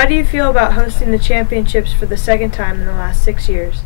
How do you feel about hosting the championships for the second time in the last 6 years?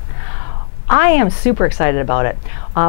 I am super excited about it.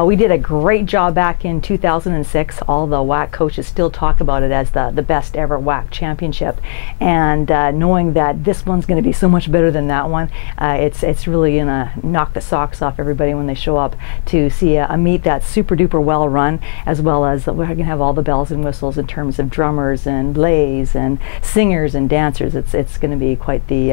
We did a great job back in 2006. All the WAC coaches still talk about it as the best ever WAC championship. And knowing that this one's going to be so much better than that one, it's really going to knock the socks off everybody when they show up to see a meet that's super duper well run, as well as we're going to have all the bells and whistles in terms of drummers and lays and singers and dancers. It's going to be quite the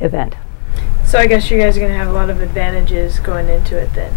event. So I guess you guys are going to have a lot of advantages going into it then.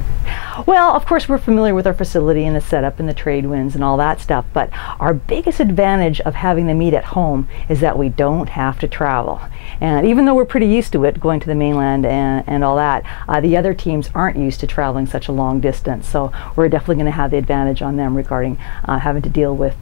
Well, of course we're familiar with our facility and the setup and the trade winds and all that stuff, but our biggest advantage of having the meet at home is that we don't have to travel. And even though we're pretty used to it, going to the mainland and all that, the other teams aren't used to traveling such a long distance, so we're definitely going to have the advantage on them regarding having to deal with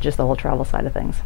just the whole travel side of things.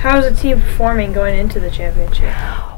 How is the team performing going into the championship?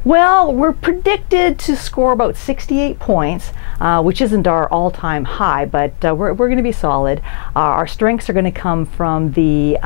Well, we're predicted to score about 68 points, which isn't our all-time high, but we're going to be solid. Our strengths are going to come from the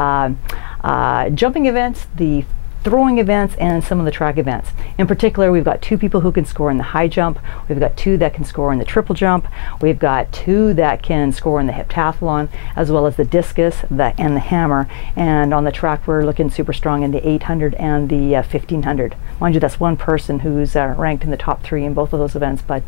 jumping events, the throwing events, and some of the track events. In particular, we've got 2 people who can score in the high jump, we've got 2 that can score in the triple jump, we've got 2 that can score in the heptathlon, as well as the discus and the hammer. And on the track we're looking super strong in the 800 and the 1500. Mind you, that's one person who's ranked in the top 3 in both of those events, but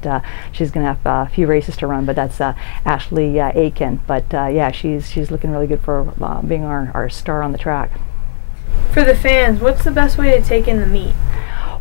she's going to have a few races to run, but that's Ashley Aiken. But yeah, she's looking really good for being our star on the track. For the fans, what's the best way to take in the meet?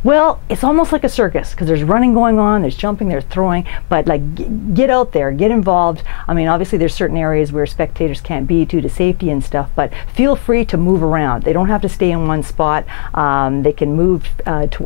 Well, it's almost like a circus because there's running going on, there's jumping, there's throwing, but like get out there, get involved. I mean, obviously there's certain areas where spectators can't be due to safety and stuff, but feel free to move around. They don't have to stay in one spot. They can move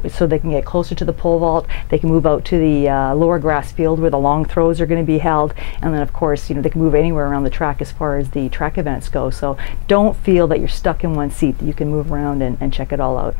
so they can get closer to the pole vault. They can move out to the lower grass field where the long throws are going to be held, and then of course they can move anywhere around the track as far as the track events go. So don't feel that you're stuck in one seat, that you can move around and check it all out.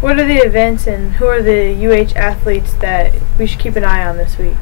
What are the events and who are the UH athletes that we should keep an eye on this week?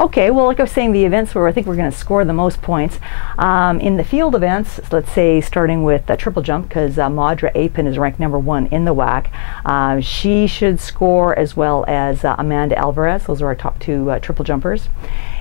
Okay, well, like I was saying, the events where I think we're going to score the most points. In the field events, let's say starting with triple jump, because Maudra Apin is ranked #1 in the WAC. She should score, as well as Amanda Alvarez. Those are our top 2 triple jumpers.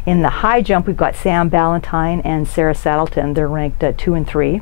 In the high jump, we've got Sam Ballantyne and Sarah Saddleton. They're ranked 2 and 3.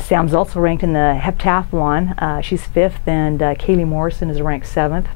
Sam's also ranked in the heptathlon. She's 5th, and Kaylee Morrison is ranked 7th.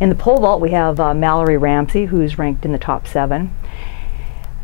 In the pole vault, we have Mallory Ramsey, who's ranked in the top 7.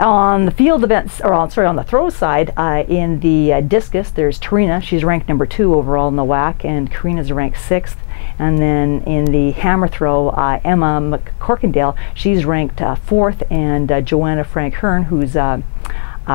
On the field events, or sorry, on the throw side, in the discus, there's Tarina. She's ranked #2 overall in the WAC, and Karina's ranked 6th. And then in the hammer throw, Emma McCorkindale, she's ranked 4th, and Joanna Frank Hearn, who's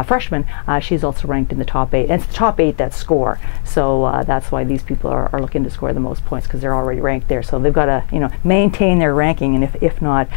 freshman, she's also ranked in the top 8. And it's the top 8 that score, so that's why these people are looking to score the most points, because they're already ranked there. So they've got to maintain their ranking, and if not,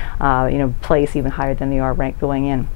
place even higher than they are ranked going in.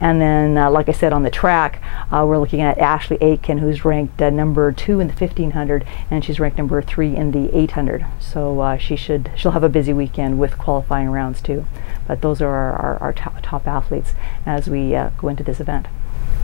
And then, like I said, on the track, we're looking at Ashley Aiken, who's ranked #2 in the 1500, and she's ranked #3 in the 800. So she'll have a busy weekend with qualifying rounds too. But those are our top athletes as we go into this event.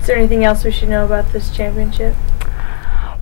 Is there anything else we should know about this championship?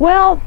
Well,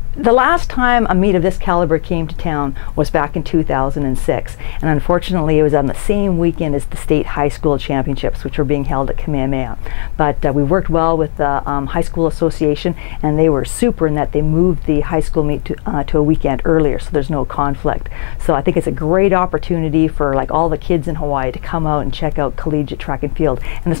the last time a meet of this caliber came to town was back in 2006, and unfortunately it was on the same weekend as the state high school championships, which were being held at Kamehameha. But we worked well with the high school association, and they were super in that they moved the high school meet to a weekend earlier, so there's no conflict. So I think it's a great opportunity for all the kids in Hawaii to come out and check out collegiate track and field. And it's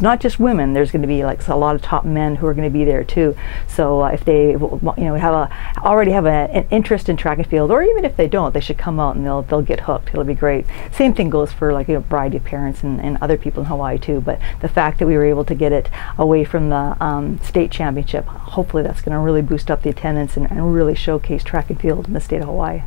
not just women. There's going to be a lot of top men who are going to be there too. So if they already have an interest in track and field, or even if they don't, they should come out and they'll get hooked. It'll be great. Same thing goes for a variety of parents and other people in Hawaii too. But the fact that we were able to get it away from the state championship, hopefully that's going to really boost up the attendance and really showcase track and field in the state of Hawaii.